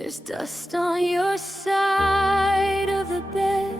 There's dust on your side of the bed,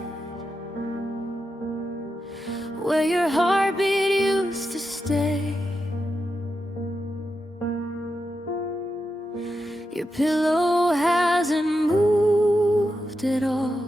where your heartbeat used to stay. Your pillow hasn't moved at all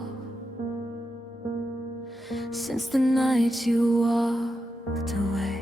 since the night you walked away.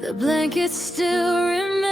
The blanket still remembers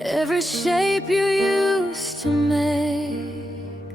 every shape you used to make,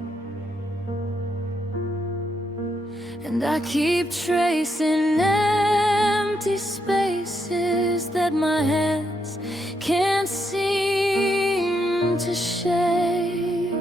and I keep tracing empty spaces that my hands can't seem to shake.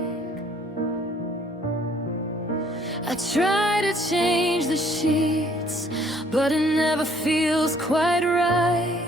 I try to change the sheets, but it never feels quite right.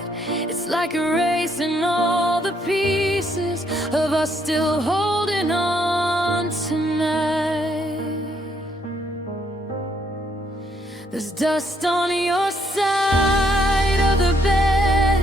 It's like erasing all the pieces of us still holding on tonight. There's dust on your side of the bed,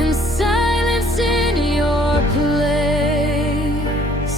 and silence in your place.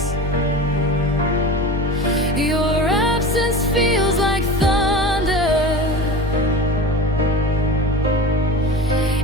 Your absence feels like thunder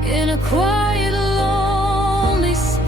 in a quiet, lonely space.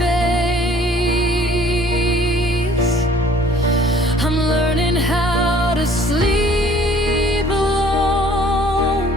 I'm learning how to sleep alone,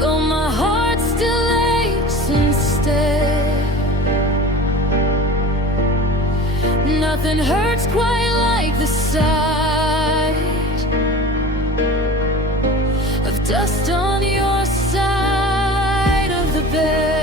though my heart still aches instead. Nothing hurts quite like the sight of dust on your side of the bed.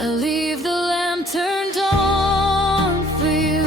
I leave the lamp turned on for you,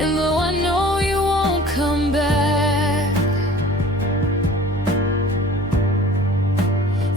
and though I know you won't come back,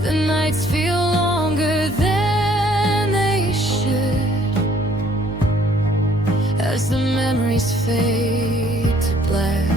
the nights feel longer than they should, as the memories fade to black.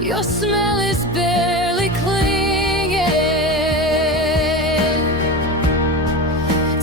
Your smell is barely clinging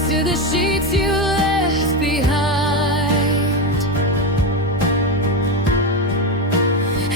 to the sheets you left behind,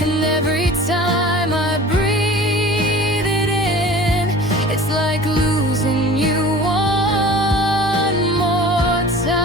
and every time I breathe it in, it's like losing you one more time.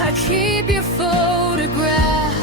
I keep your photograph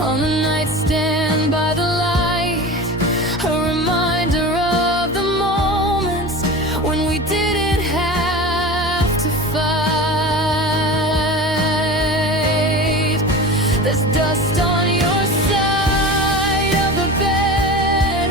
on the nightstand by the light, a reminder of the moments when we didn't have to fight. There's dust on your side of the bed,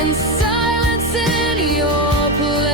and silence in your place.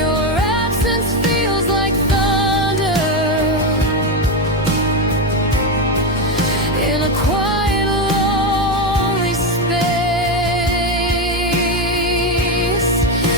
Your absence feels like thunder in a quiet, lonely space.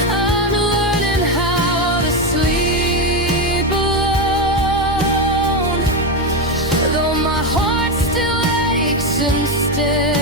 I'm learning how to sleep alone, though my heart still aches instead.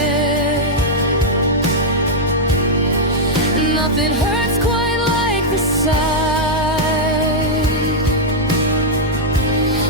Nothing hurts quite like the sight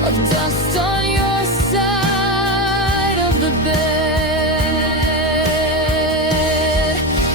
of dust on your side of the bed.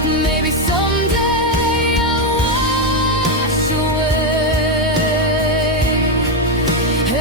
Maybe someday I'll wash away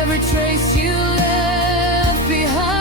every trace you left behind.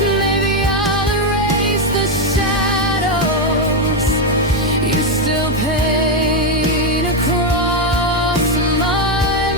Maybe I'll erase the shadows you still paint across my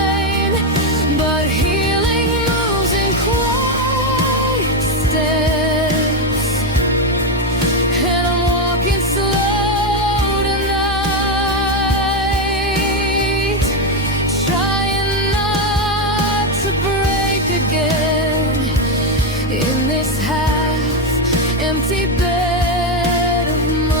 this half-empty bed of mine.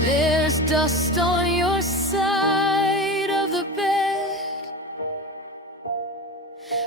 There's dust on your side of the bed,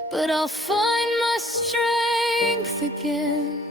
but I'll find my strength again.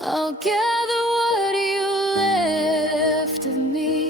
I'll gather what you left of me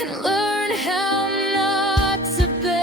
and learn how not to bend.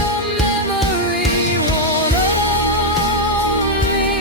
Your memory won't own me,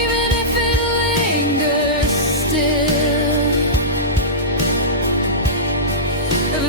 even if it lingers still.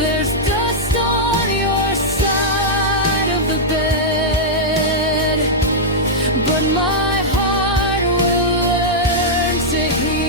There's dust on your side of the bed, but my heart will learn to heal.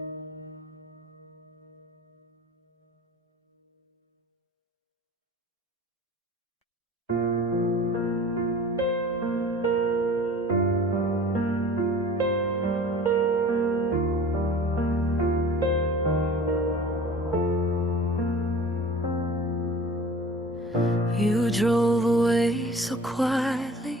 You drove away so quietly,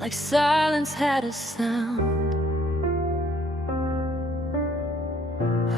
like silence had a sound.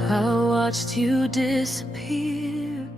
I watched you disappear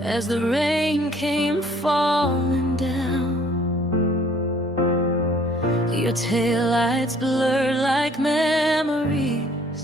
as the rain came falling down. Your taillights blurred like memories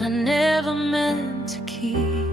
I never meant to keep.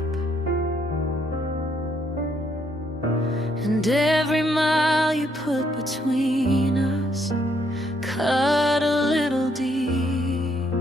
And every mile you put between us cut a little deep.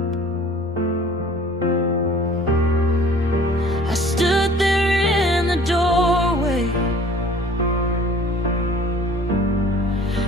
I stood there in the doorway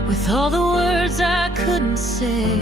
with all the words I couldn't say.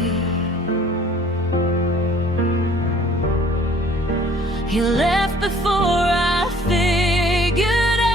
You left before I figured out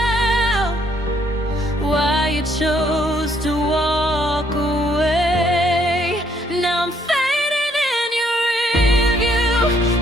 why you chose to walk away. Now I'm fading in your rearview,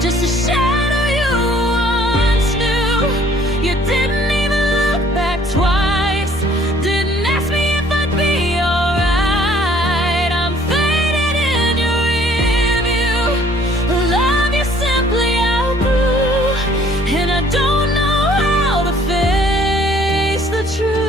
just a shadow you once knew. You didn't even look back twice, didn't ask me if I'd be alright. I'm fading in your rearview, love you simply outgrew, and I don't know how to face the truth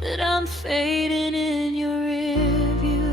that I'm fading in your rearview.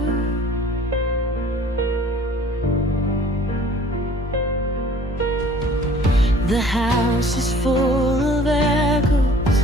The house is full of echoes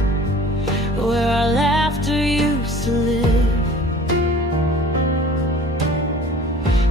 where our laughter used to live.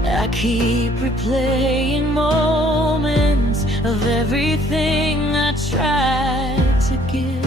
I keep replaying moments of everything I tried to give.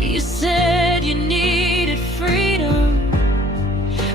You said you needed freedom,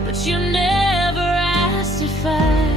but you never asked if I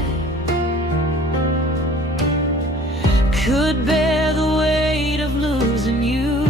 could bear the weight of losing you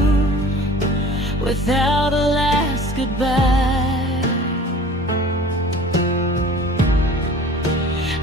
without a last goodbye.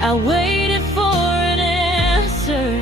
I waited for an answer,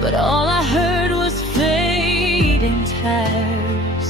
but all I heard was fading tires.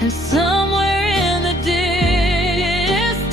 And somewhere in the distance,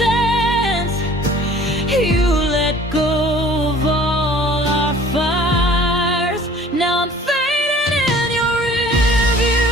you let go of all our fires. Now I'm fading in your rearview,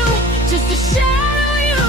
just a shadow you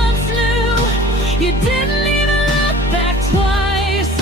once knew. You didn't even look back twice,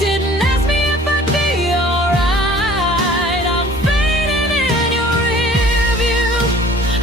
didn't ask me if I'd be alright. I'm fading in your rearview,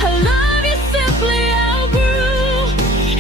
I love you simply outgrew,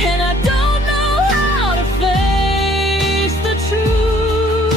and I don't know how to face the truth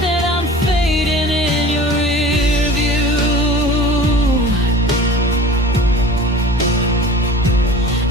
that I'm fading in your rearview.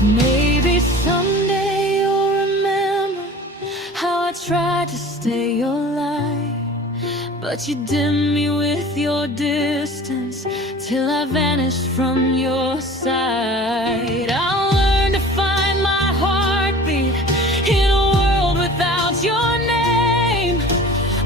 Maybe someday but you dim me with your distance till I vanish from your sight. I'll learn to find my heartbeat in a world without your name,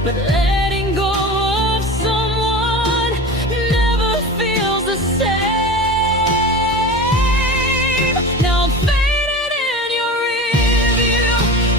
but letting go of someone never feels the same. Now I'm faded in your rearview,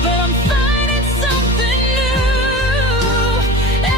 but I'm finding something new.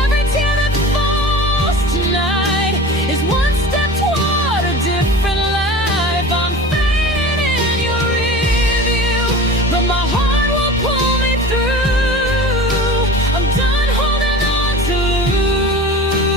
Every tear that falls tonight is one step toward a different life. I'm faded in your rearview, but my heart will pull me through. I'm done holding on to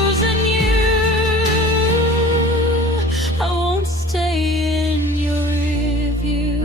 losing you. I won't stay in your rearview.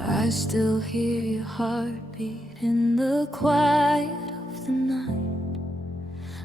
I still hear your heartbeat in the quiet of the night,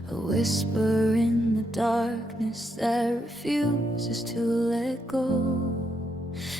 a whisper in the darkness that refuses to let go.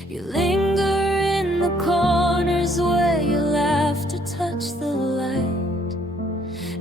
You linger in the corners where your laughter touched the light,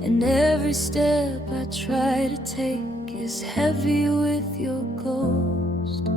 and every step I try to take is heavy with your ghost.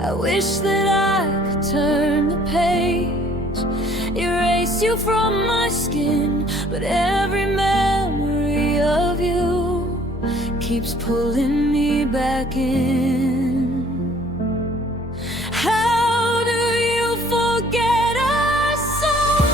I wish that I could turn the page, erase you from my skin, but every memory of you keeps pulling me back in. How do you forget our soul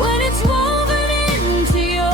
when it's woven into yours?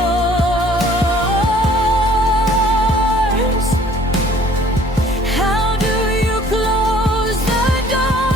How do you close the door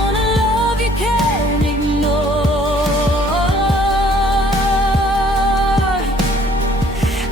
on a love you can't ignore?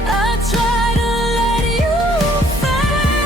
I try to let you fade,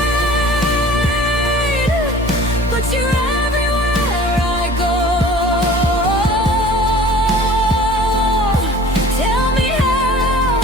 but you're everywhere I go. Tell me how,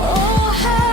oh how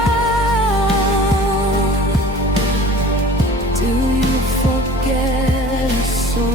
do you forget us so?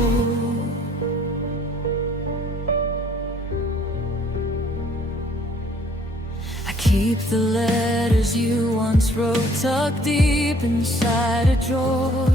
I keep the letters you once wrote tucked deep inside a drawer.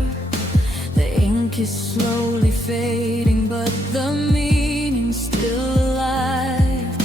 The ink is slowly fading, but the meaning's still alive.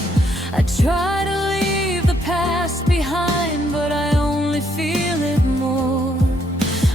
I try to leave the past behind, but I only feel it more,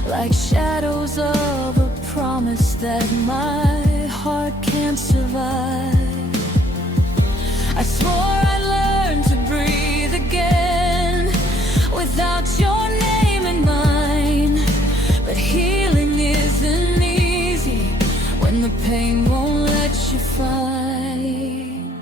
like shadows of a promise that my heart can't survive. I swore I'd learn to breathe again without your name in mine, but healing isn't easy when the pain won't let you find.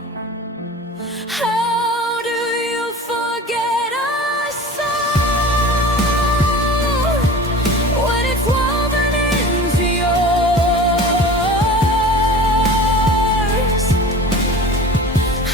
How do you forget our soul when it's woven into yours?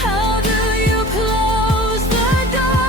How do you close the door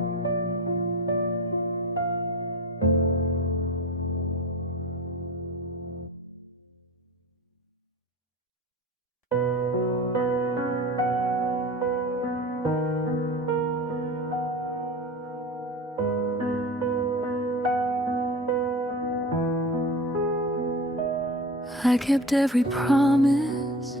I kept every promise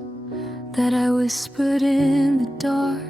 that I whispered in the dark,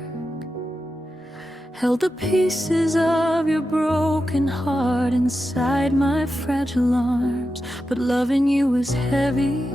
held the pieces of your broken heart inside my fragile arms. But loving you was heavy,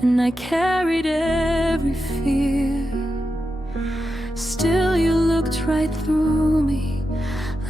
and I carried every fear. Still you looked right through me,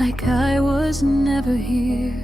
like I was never here.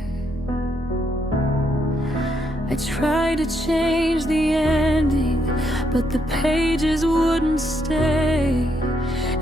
I tried to change the ending, but the pages wouldn't stay.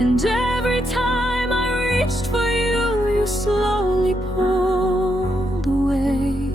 And every time I reached for you, you slowly pulled away.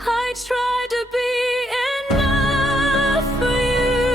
I tried to be enough for you,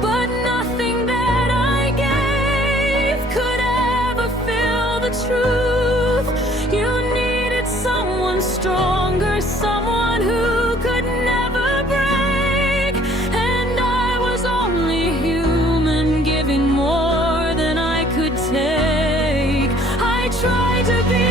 but nothing that I gave could ever fill the truth. You needed someone stronger, someone who could never break. And I was only human, giving more than I could take. I tried to be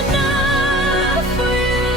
enough for you,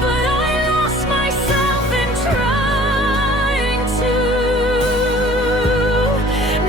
but I lost myself in trying to.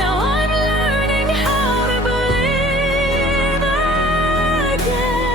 Now I'm learning how to believe again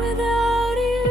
without you.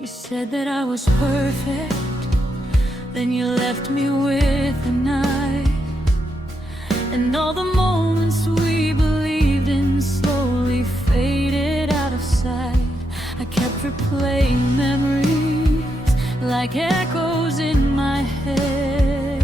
You said that I was perfect, then you left me with the night. And all the moments we believed in slowly faded out of sight. I kept replaying memories like echoes in my head.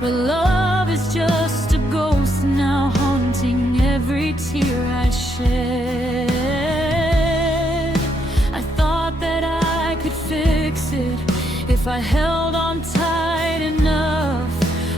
But love is just a ghost now, haunting every tear I shed. I thought that I could fix it if I held on tight enough,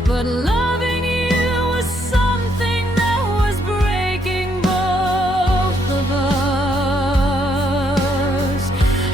but loving you was something that was breaking both of us.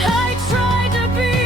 I tried to be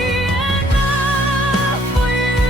enough for you,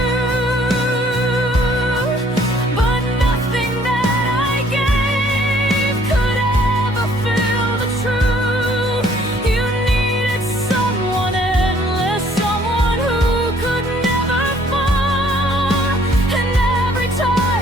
but nothing that I gave could ever fill the truth. You needed someone endless, someone who could never fall. And every time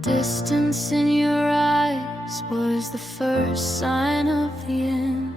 Distance in your eyes was the first sign of the end.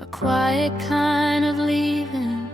A quiet kind of leaving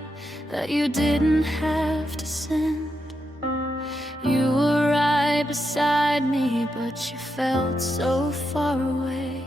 that you didn't have to send. You were right beside me, but you felt so far away.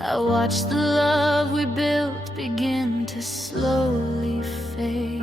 I watched the love we built begin to slowly fade.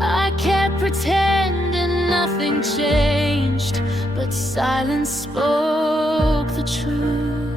I kept pretending nothing changed, but silence spoke the truth.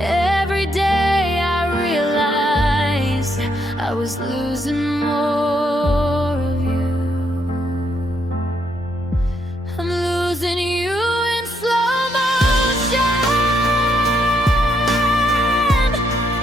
Every day I realized I was losing more of you. I'm losing you in slow motion,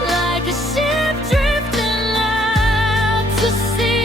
like a ship drifting out to sea.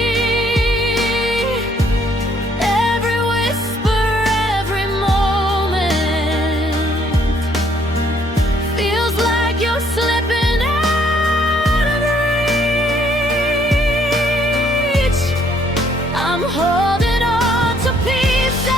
Every whisper, every moment feels like you're slipping out of reach. I'm holding on to pieces.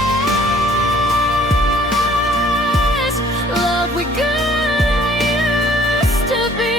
Love we could used to be.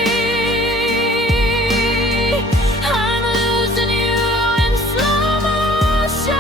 I'm losing you in slow motion,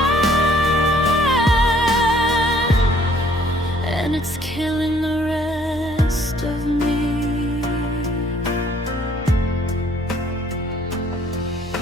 and it's killing the rest of me.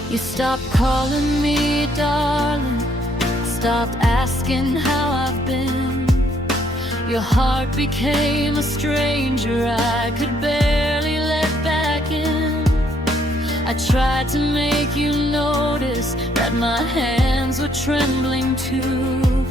You stopped calling me darling, stopped asking how I've been. Your heart became a stranger I could barely let back in. I tried to make you notice that my hands were trembling too,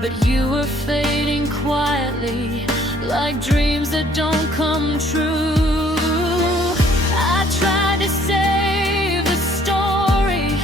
but you were fading quietly, like dreams that don't come true. I tried to save the story,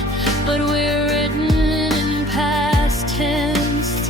but we're written in past tense.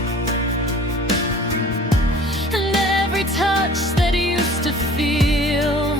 And every touch that used to feel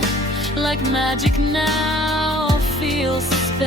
like magic now feels spent.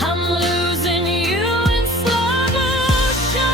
I'm losing you in slow motion,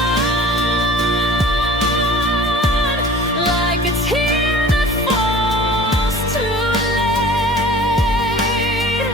like a tear that falls too late.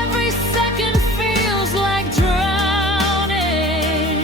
Every second feels like drowning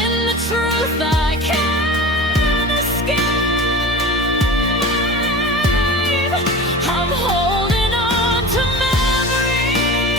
in the truth I can't escape. I'm holding on to memories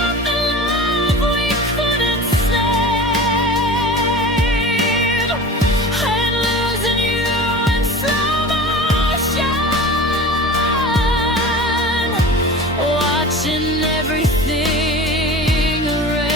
of the love we couldn't save, and losing you in slow motion, watching everything erase.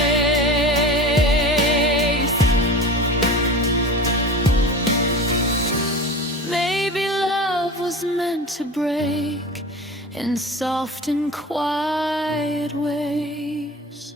Maybe love was meant to break in soft and quiet ways.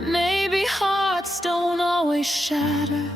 Maybe hearts don't always shatter,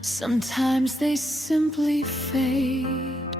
sometimes they simply fade.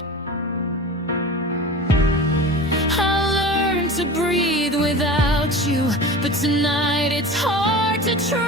I learned to breathe without you, but tonight it's hard to try.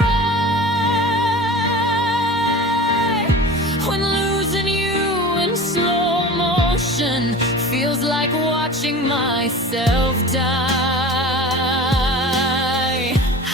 When losing you in slow motion feels like watching myself die.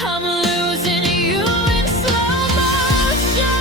I'm losing you in slow motion,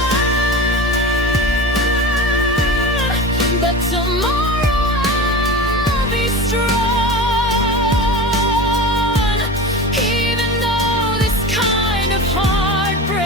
but tomorrow I'll be strong. Even though this kind of heartbreak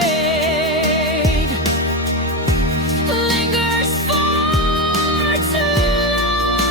lingers for too long,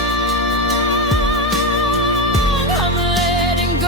I'm letting go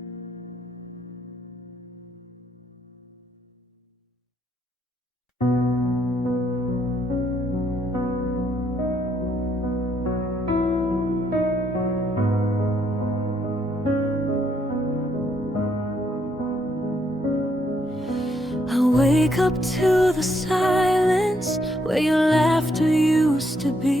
wake up to the silence where your laughter used to be.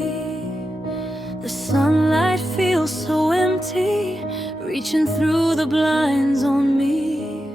The sunlight feels so empty, reaching through the blinds on me.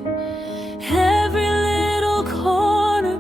Every little corner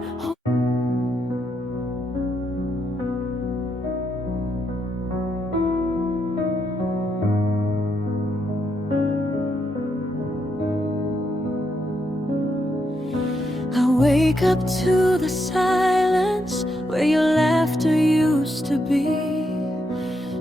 wake up to the silence where your laughter used to be.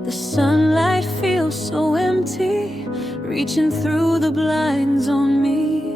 The sunlight feels so empty, reaching through the blinds on me.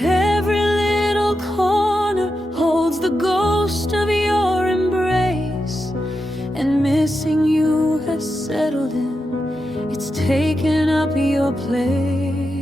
Every little corner holds the ghost of your embrace, and missing you has settled in. It's taken up your place.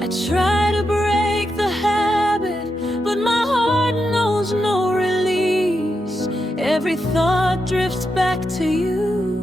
I try to break the habit, but my heart knows no release. Every thought drifts back to you,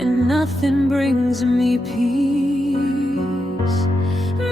and nothing brings me peace.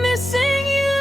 Missing you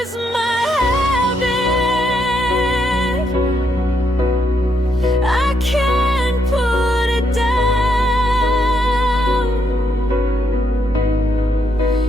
is my habit. I can't put it down.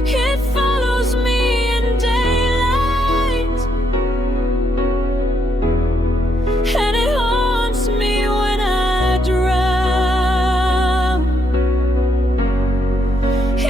It follows me in daylight, and it haunts me when I drown.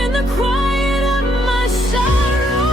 In the quiet of my sorrow,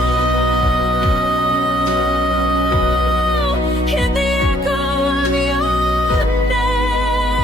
in the echo of your name,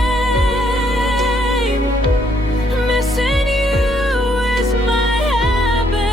missing you is my habit,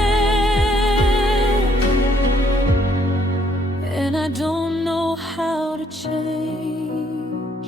and I don't know how to change.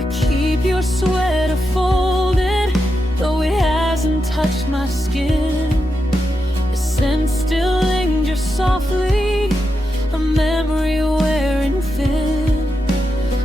I keep your sweater folded, though it hasn't touched my skin. Your scent still lingers softly, a memory wearing thin.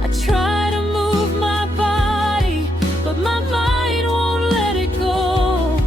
I try to move my body, but my mind won't let it go.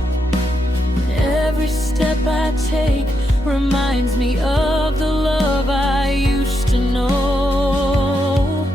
Every step I take reminds me of the love I used to know.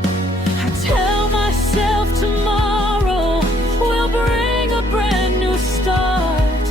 I tell myself tomorrow will bring a brand new start,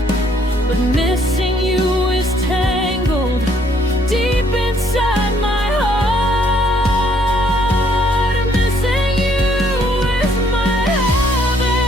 but missing you is tangled deep inside my heart. Missing you is my habit.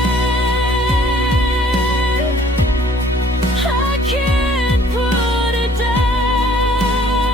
I can't put it down.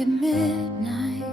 at midnight,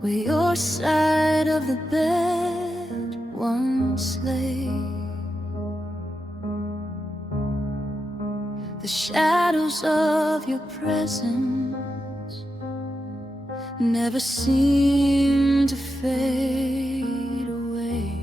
where your side of the bed once lay. The shadows of your presence never seem to fade away.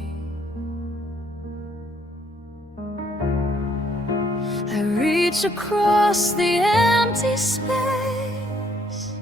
I reach across the empty space,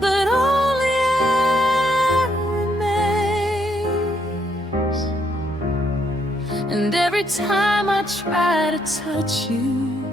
but only air remains. And every time I try to touch you,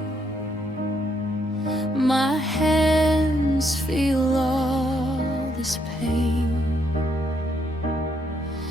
my hands feel all this pain.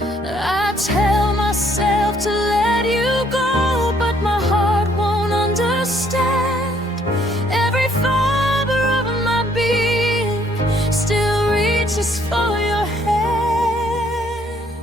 I tell myself to let you go, but my heart won't understand. Every fiber of my being still reaches for your hand.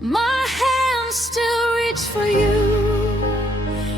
My hands still reach for you,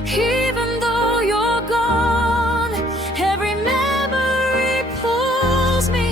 even though you're gone. Every memory pulls me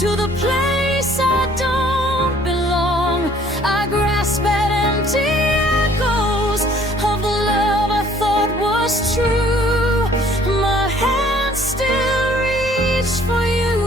to the place I don't belong. I grasp at empty echoes of the love I thought was true. My hands still reach for you,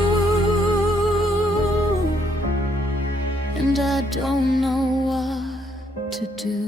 and I don't know what to do.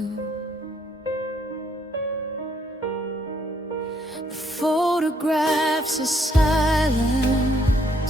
The photographs are silent,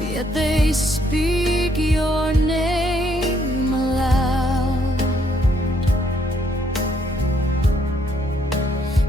yet they speak your name aloud.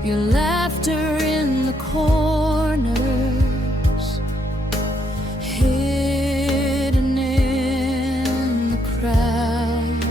Your laughter in the corners, hidden in the crowd.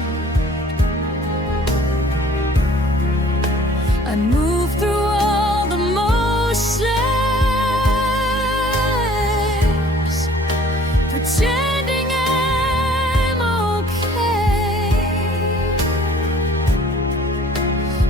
I move through all the motions, pretending I'm okay.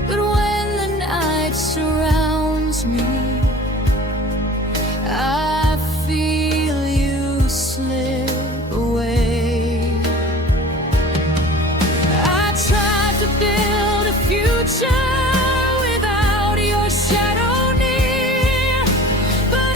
But when the night surrounds me, I feel you slip away. I tried to build a future without your shadow near, but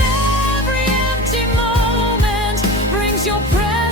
every empty moment brings your presence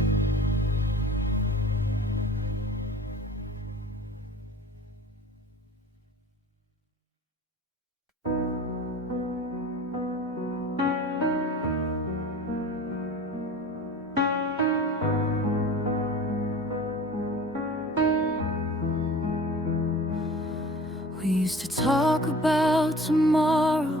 We used to talk about tomorrow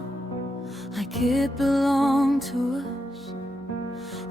like it belonged to us.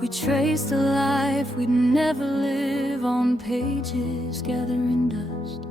We traced a life we'd never live on pages gathering dust.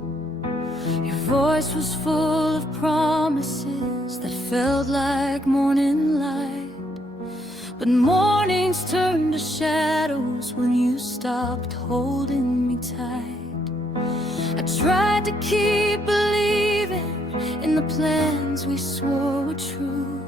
Your voice was full of promises that felt like morning light, but mornings turned to shadows when you stopped holding me tight. I tried to keep believing in the plans we swore were true,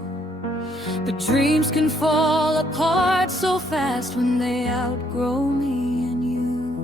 but dreams can fall apart so fast when they outgrow me and you.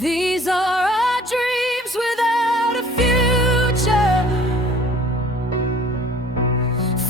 These are our dreams without a future,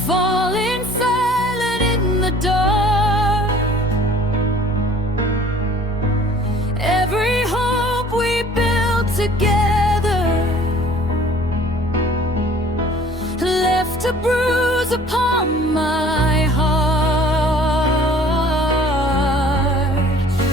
falling silent in the dark. Every hope we built together left a bruise upon my heart.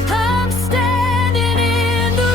I'm standing in the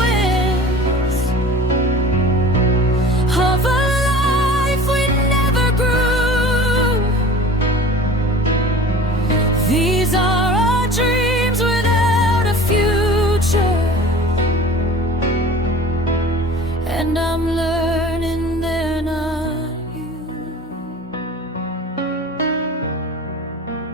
ruins of a life we never grew. These are our dreams without a future, and I'm learning they're not you.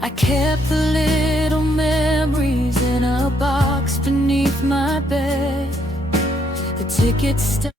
I kept the little memories in a box beneath my bed. The ticket stub.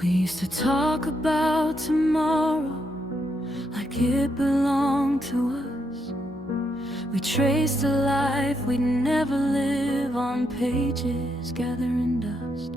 We used to talk about tomorrow like it belonged to us. We traced a life we'd never live on pages gathering dust.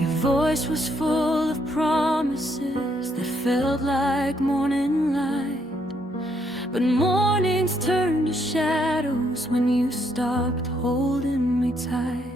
Your voice was full of promises that felt like morning light, but mornings turned to shadows when you stopped holding me tight.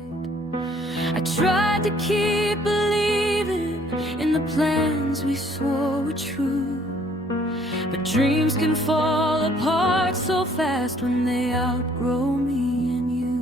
I tried to keep believing in the plans we swore were true, but dreams can fall apart so fast when they outgrow me and you.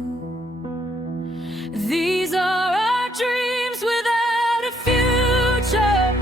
These are our dreams without a future,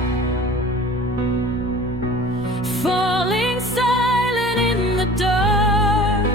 falling silent in the dark.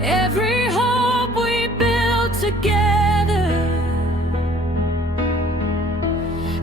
Every hope we built together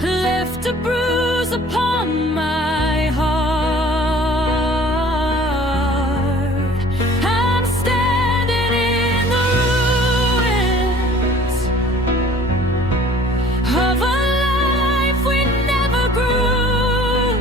left a bruise upon my heart. I'm standing in the ruins of a life we never grew.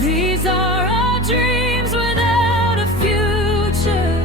These are our dreams without a future,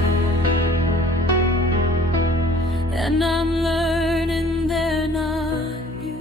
and I'm learning they're not you.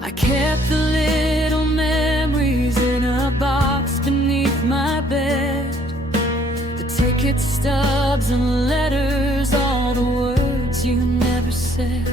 I kept the little memories in a box beneath my bed. The ticket stubs and letters, all the words you never said.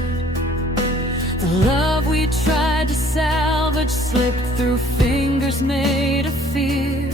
The love we tried to salvage slipped through fingers made of fear,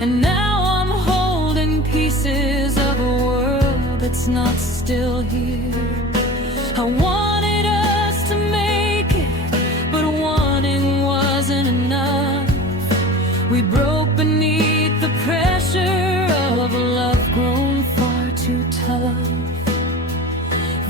and now I'm holding pieces of a world that's not still here. I wanted us to make it, but wanting wasn't enough. We broke beneath the pressure of a love grown far too tough.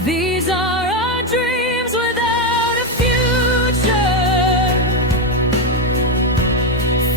These are our dreams without a future,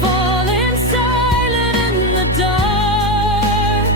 falling silent in the dark.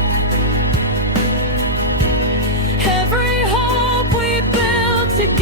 Every hope we built together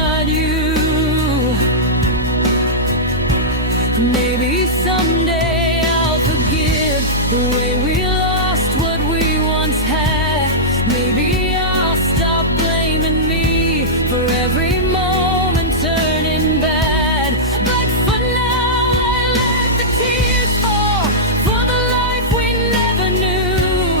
Maybe someday I'll forgive the way we lost what we once had. Maybe I'll stop blaming me for every moment turning bad. But for now I let the tears fall for the life we never knew,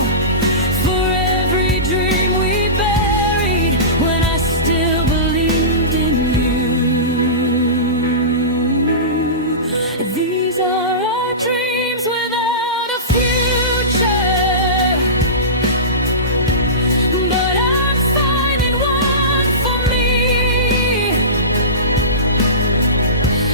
for every dream we buried when I still believed in you. These are our dreams without a future, but I'm finding one for me.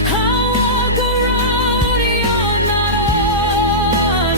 I'll walk a road you're not on,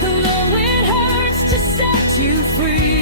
though it hurts to set you free.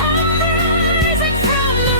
I'm rising from the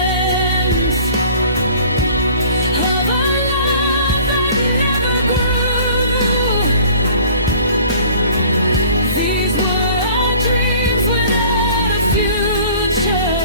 ruins of a love that never grew. These were our dreams without a future.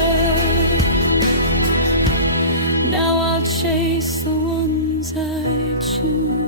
Now I'll chase the ones I choose.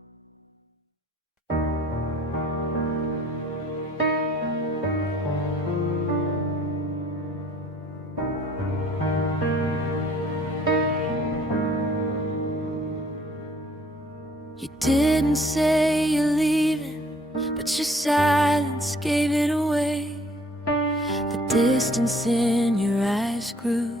You didn't say you're leaving, but your silence gave it away. The distance in your eyes grew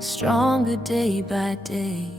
stronger day by day.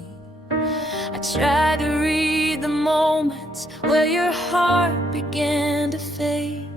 I tried to read the moments where your heart began to fade,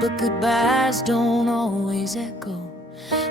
but goodbyes don't always echo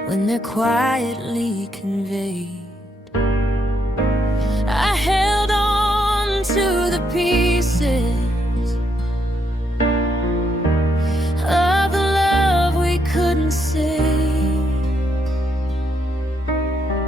when they're quietly conveyed. I held on to the pieces of the love we couldn't say,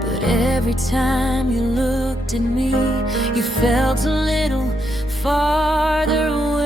but every time you looked at me, you felt a little farther away.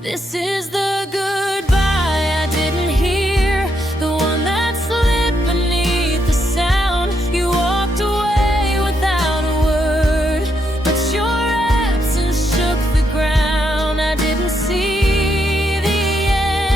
This is the goodbye I didn't hear, the one that slipped beneath the sound. You walked away without a word, but your absence shook the ground. I didn't see the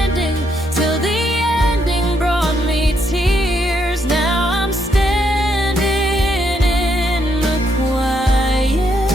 ending till the ending brought me tears. Now I'm standing in the quiet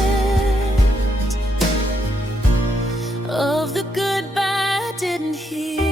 of the goodbye I didn't hear.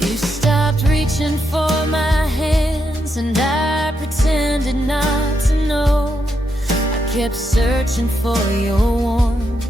You stopped reaching for my hands, and I pretended not to know. I kept searching for your warmth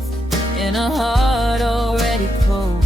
in a heart already cold.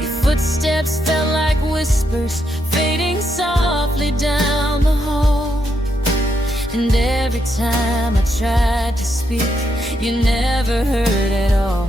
Your footsteps felt like whispers fading softly down the hall, and every time I tried to speak, you never heard at all.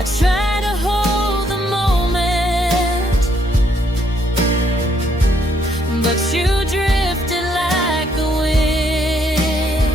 I tried to hold the moment, but you drifted like the wind,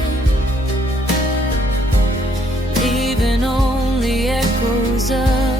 leaving only echoes of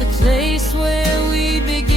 the place where we began.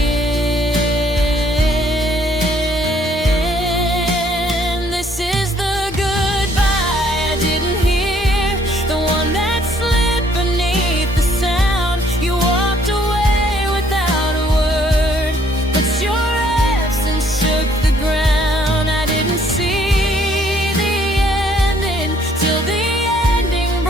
This is the goodbye I didn't hear,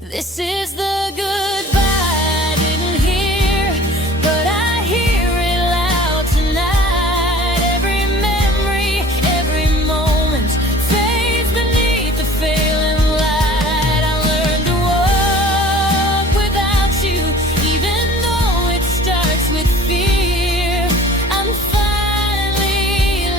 This is the goodbye I didn't hear, but I hear it loud tonight. Every memory, every moment fades beneath the failing light. I learned to walk without you, even though it starts with fear. I'm finally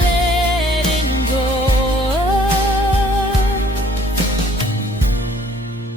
letting go.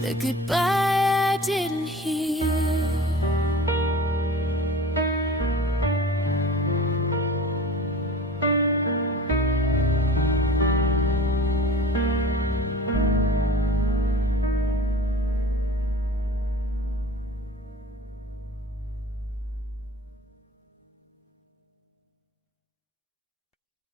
The goodbye I didn't hear.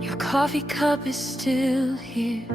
Your coffee cup is still here,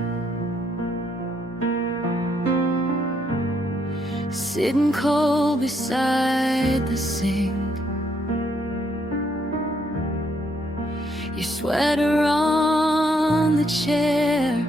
sitting cold beside the sink. Your sweater on the chair,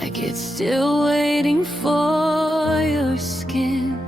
like it's still waiting for your skin.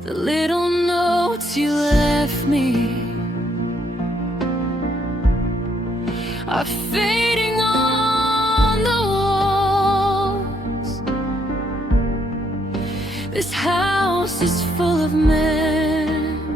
The little notes you left me are fading on the walls. This house is full of memories,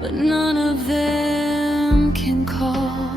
but none of them can call.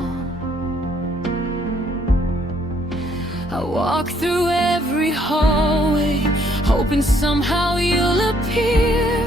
I walk through every hallway, hoping somehow you'll appear,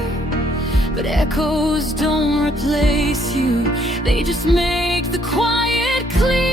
but echoes don't replace you, they just make the quiet clear.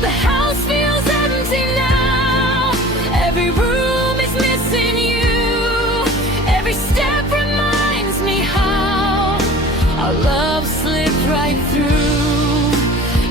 The house feels empty now, every room is missing you, every step reminds me how our love slipped right through.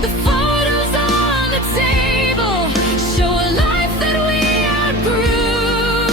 The photos on the table show a life that we outgrew.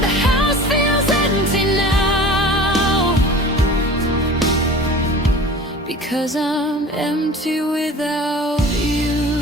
The house feels empty now, because I'm empty without you.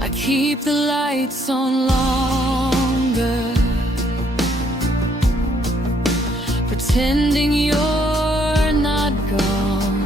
I keep the lights on longer, pretending you're not gone.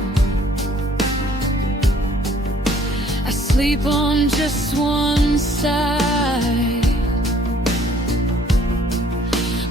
I sleep on just one side,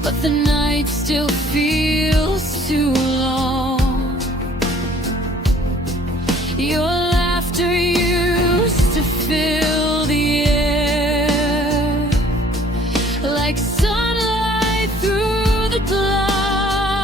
but the night still feels too long. Your laughter used to fill the air like sunlight through the glass.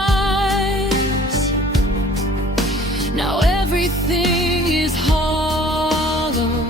Now everything is hollow,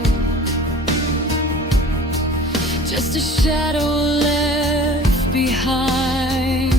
just a shadow left behind.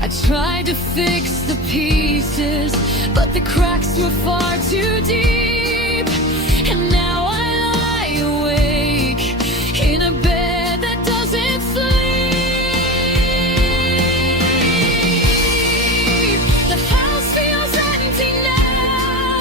I tried to fix the pieces, but the cracks were far too deep. And now I lie awake in a bed that doesn't sleep. The house feels empty now,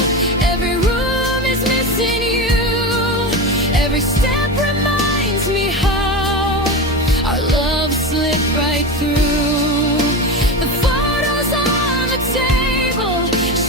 every room is missing you, every step reminds me how our love slipped right through. The photos on the table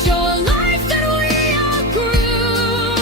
show a life that we outgrew.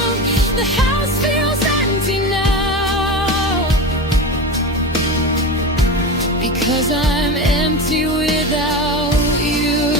The house feels empty now, because I'm empty without you.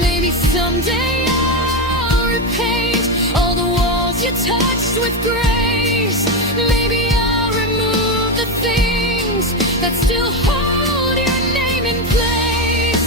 Maybe someday I'll repaint all the walls you touched with grace. Maybe I'll remove the things that still hold your name in place.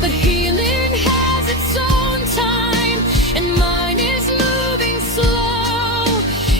But healing has its own time, and mine is moving slow.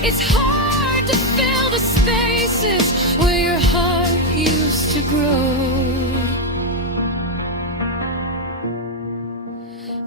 It's hard to fill the spaces where your heart used to grow.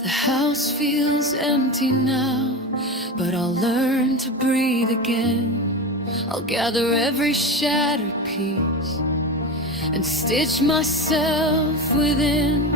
The house feels empty now, but I'll learn to breathe again, I'll gather every shattered piece and stitch myself within.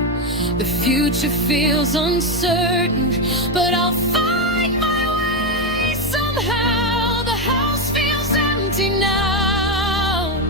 The future feels uncertain, but I'll find my way somehow. The house feels empty now,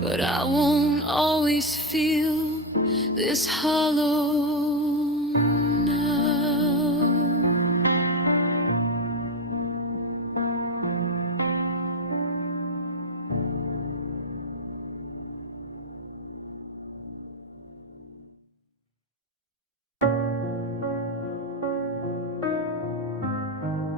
but I won't always feel this hollow.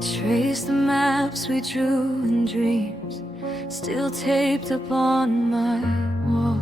Trace the maps we drew in dreams, still taped up on my wall.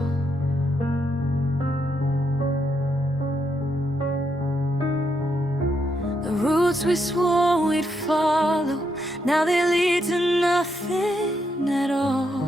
The routes we swore we'd follow, now they lead to nothing at all.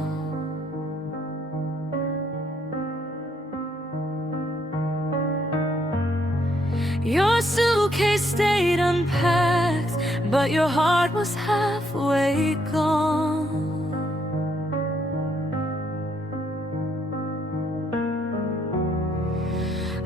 Your suitcase stayed unpacked, but your heart was halfway gone.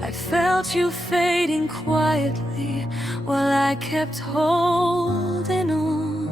I felt you fading quietly while I kept holding on.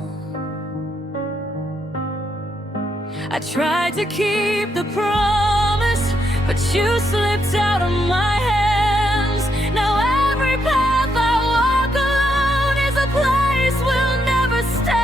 I tried to keep the promise, but you slipped out of my hands. Now every path I walk alone is a place we'll never stand.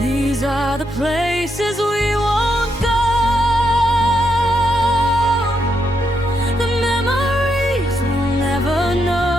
These are the places we won't go, the memories we'll never know,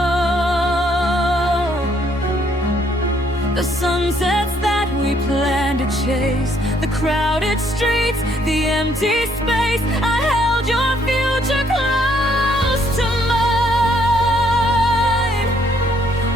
the sunsets that we planned to chase, the crowded streets, the empty space. I held your future close to mine,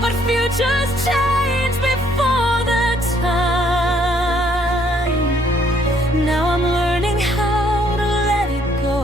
but futures change before their time. Now I'm learning how to let it go.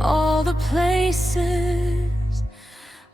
All the places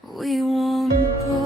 we won't go.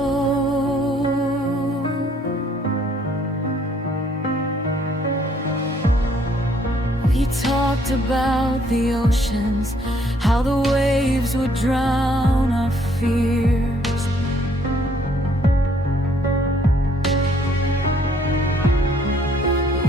We talked about the oceans, how the waves would drown our fears.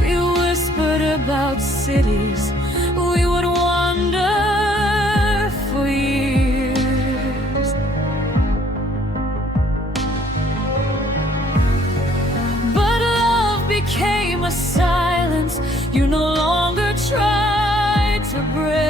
We whispered about cities we would wander for years. But love became a silence you no longer tried to break.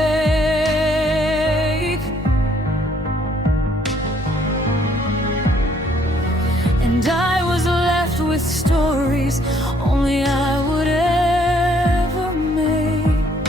And I was left with stories only I would ever make.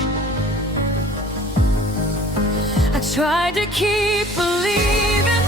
I tried to keep believing,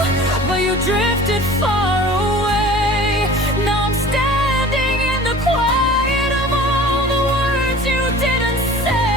but you drifted far away. Now I'm standing in the quiet of all the words you didn't say.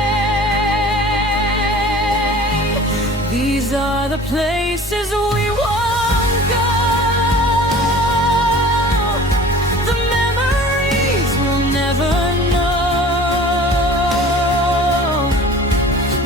These are the places we won't go, the memories we'll never know,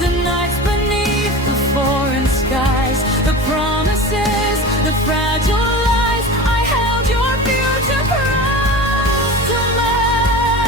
the nights beneath the foreign skies, the promises, the fragile lies. I held your future close to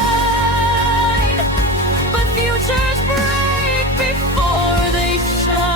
mine, but futures break before they shine.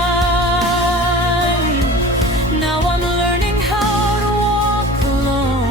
Now I'm learning how to walk alone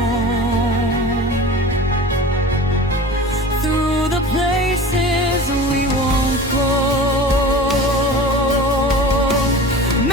through the places we won't go.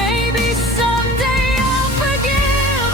Maybe someday I'll forgive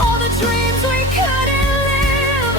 all the dreams we couldn't live.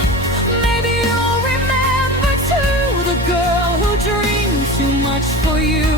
Maybe you'll remember too, the girl who dreamed too much for you.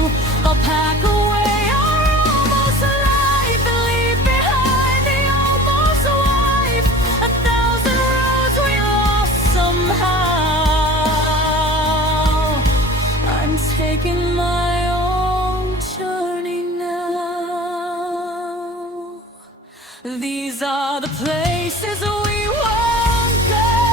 I'll pack away our almost life and leave behind the almost wife. 1,000 roads we lost somehow.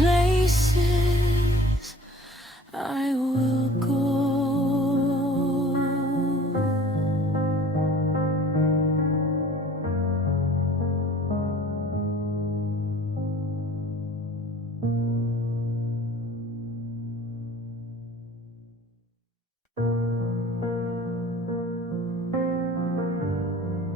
places I will go.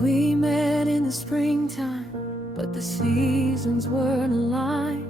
We met in the springtime, but the seasons weren't aligned.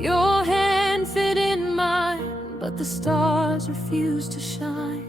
Your hand fit in mine, but the stars refused to shine.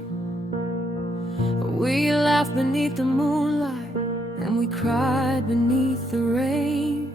We laughed beneath the moonlight, and we cried beneath the rain.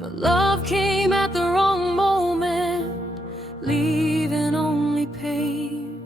But love came at the wrong moment, leaving only pain.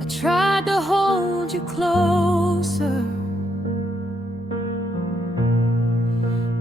I tried to hold you closer,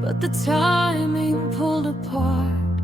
but the timing pulled apart.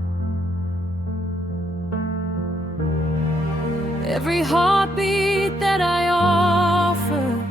Every heartbeat that I offered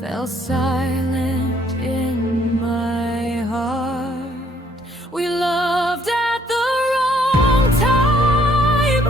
fell silent in my heart. We loved at the wrong time.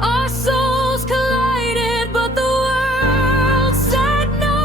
Our souls collided, but the world said no.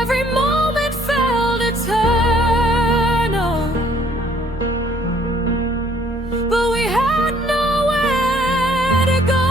Every moment felt eternal, but we had nowhere to go.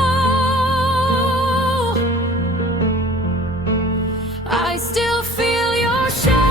I still feel your shadow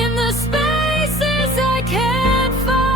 in the spaces I can't find.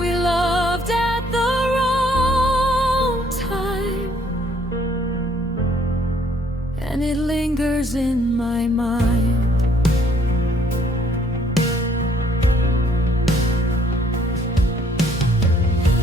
We loved at the wrong time, and it lingers in my mind.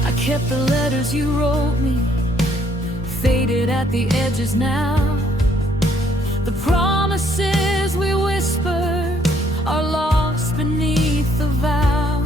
I kept the letters you wrote me, faded at the edges now. The promises we whispered are lost beneath the vow.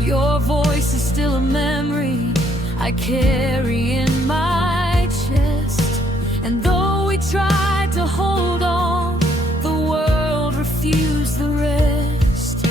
Your voice is still a memory I carry in my chest, and though we tried to hold on, the world refused the rest.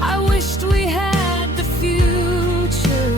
I wished we had the future,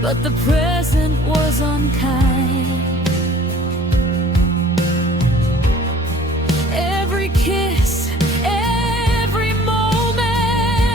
but the present was unkind. Every kiss, every moment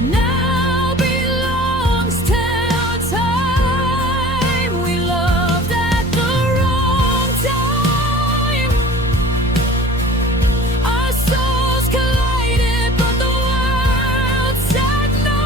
now belongs to time. We loved at the wrong time. Our souls collided, but the world said no.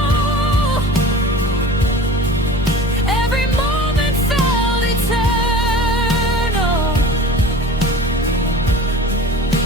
Every moment felt eternal,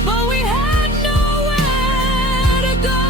but we had nowhere to go.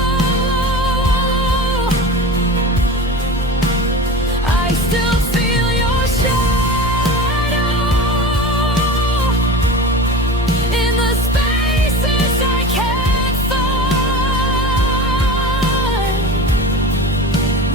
I still feel your shadow in the spaces I can't find.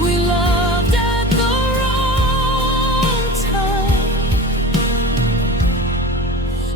We loved at the wrong time,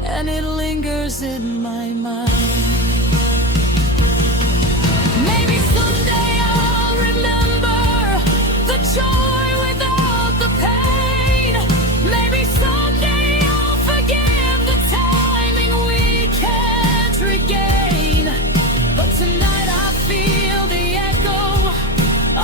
and it lingers in my mind. Maybe someday I'll remember the joy without the pain. Maybe someday I'll forgive the timing we can't regain. But tonight I feel the echo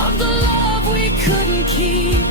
of the love we couldn't keep,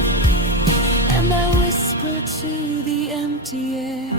and I whisper to the empty air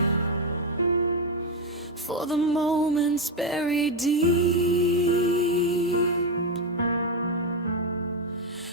for the moments buried deep.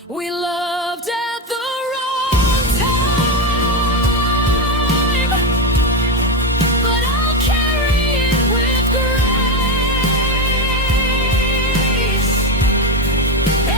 We loved at the wrong time, but I'll carry it with grace.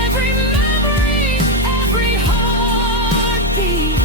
Every memory, every heartbeat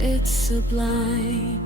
it's sublime.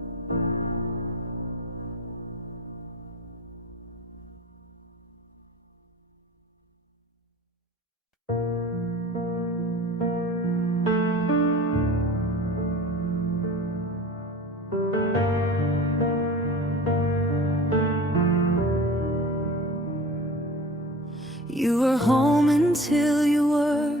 You were home until you were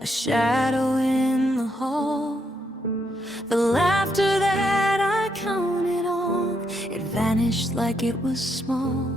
a shadow in the hall. The laughter that I counted on, it vanished like it was small.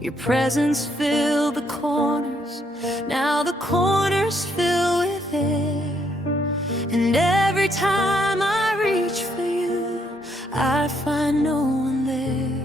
Your presence filled the corners, now the corners fill with air. And every time I reach for you, I find no one there.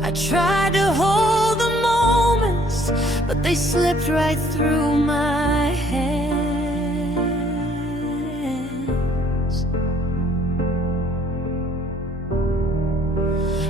I tried to hold the moments, but they slipped right through my hands.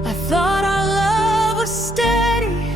I thought our love was steady,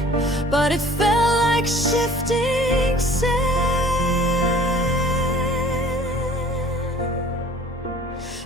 but it felt like shifting sand.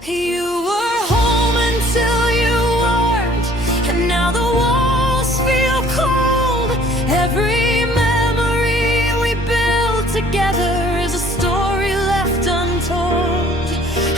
You were home until you weren't, and now the walls feel cold. Every memory we built together is a story left untold.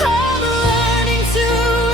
I'm learning to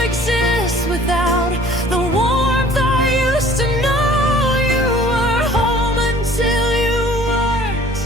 exist without the warmth I used to know. You were home until you weren't,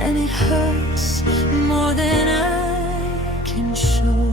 and it hurts more than I can show.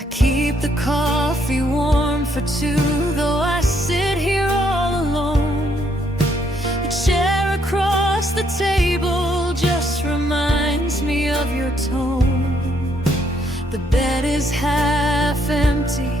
I keep the coffee warm for two, though I sit here all alone. The chair across the table just reminds me of your tone. The bed is half empty,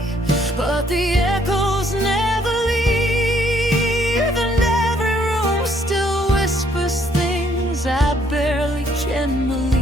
but the echoes never leave. And every room still whispers things I barely can believe.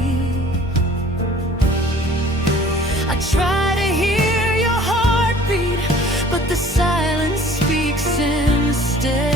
I try to hear your heartbeat, but the silence speaks instead.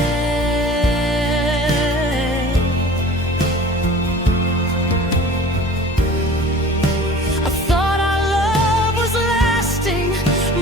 I thought our love was lasting,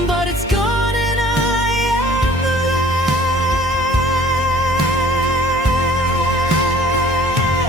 but it's gone and I am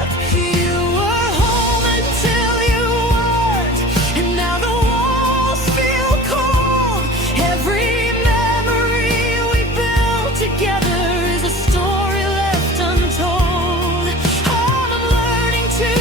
left. You were home until you weren't, and now the walls feel cold. Every memory we built together is a story left untold. I'm learning to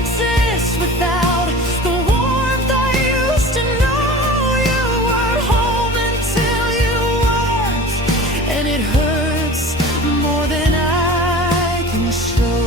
exist without the warmth I used to know. You were home until you weren't, and it hurts more than I can show.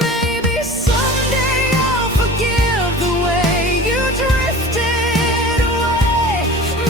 Maybe someday I'll forgive the way you drifted away.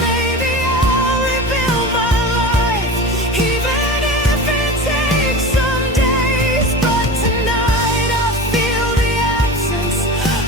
Maybe I'll rebuild my life, even if it takes some days. But tonight I feel the absence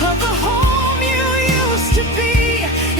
of the home you used to be.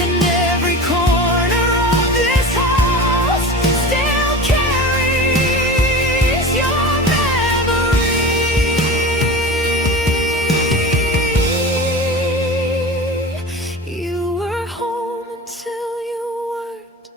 And every corner of this house still carries your memory. You were home until you weren't,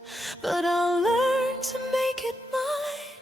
but I'll learn to make it mine.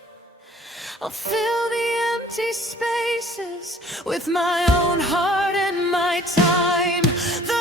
I'll fill the empty spaces with my own heart and my time. The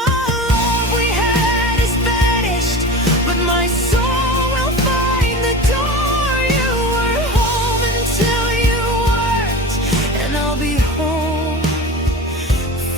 love we had is vanished, but my soul will find the door. You were home until you weren't, and I'll be home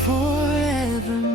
forevermore.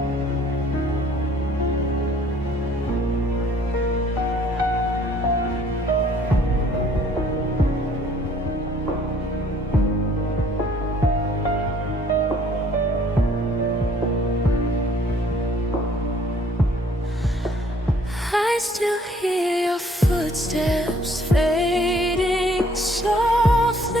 still hear your footsteps fading softly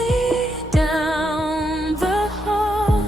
down the hall,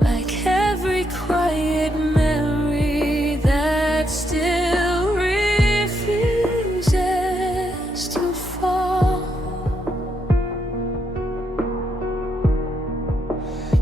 like every quiet memory that still refuses to fall.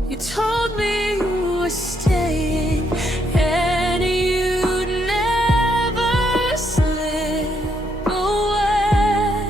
You told me you were staying and you'd never slip away.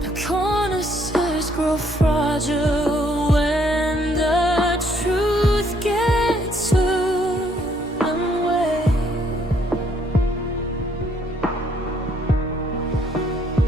The cornices grow fragile when the truth gets swept away.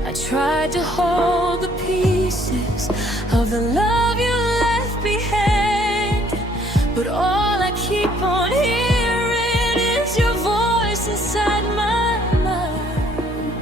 I tried to hold the pieces of the love you left behind, but all I keep on hearing is your voice inside my mind.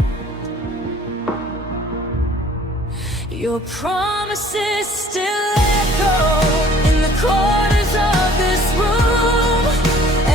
Your promises still echo in the corners of this room.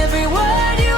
Every word you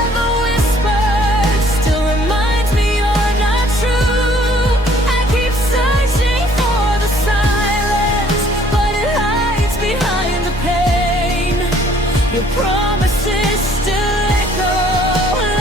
ever whispered still reminds me you're not true. I keep searching for the silence, but it hides behind the pain. Your promises still echo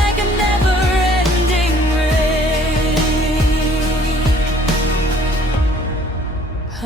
like a never-ending rain.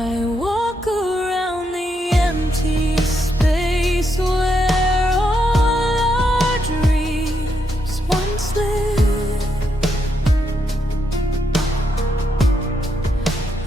I walk around the empty space where all our dreams once lived.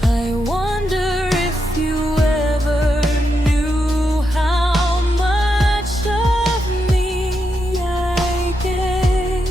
I wonder if you ever knew how much of me I gave.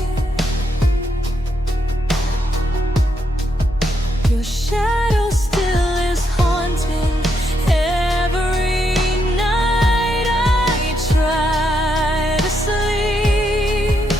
Your shadow still is haunting every night I try to sleep,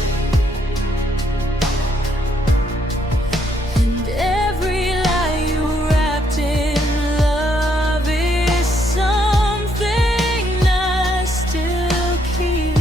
and every lie you wrapped in love is something I still keep.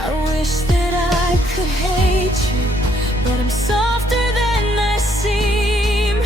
I wish that I could hate you, but I'm softer than I seem,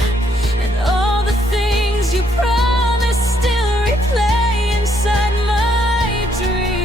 and all the things you promised still replay inside my dreams.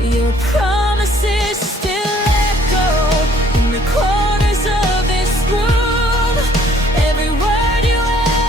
Your promises still echo in the corners of this room. Every word you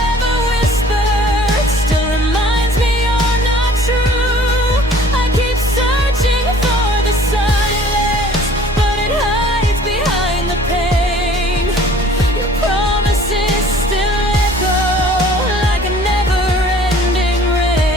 ever whispered still reminds me you're not true. I keep searching for the silence, but it hides behind the pain. Your promises still echo like a never-ending rain.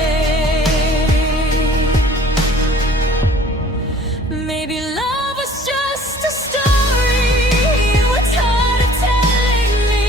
Maybe love was just a story you were tired of telling me.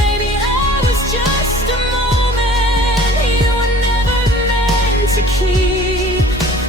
Maybe I was just a moment you were never meant to keep.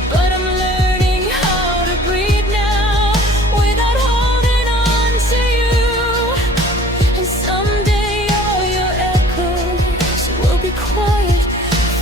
But I'm learning how to breathe now without holding on to you. And someday all your echoes will be quiet,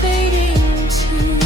fading too.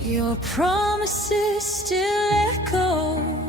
Your promises still echo,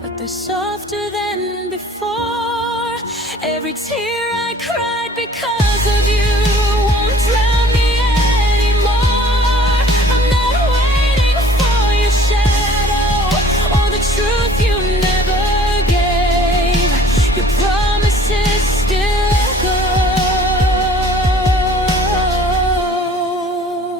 but they're softer than before. Every tear I cried because of you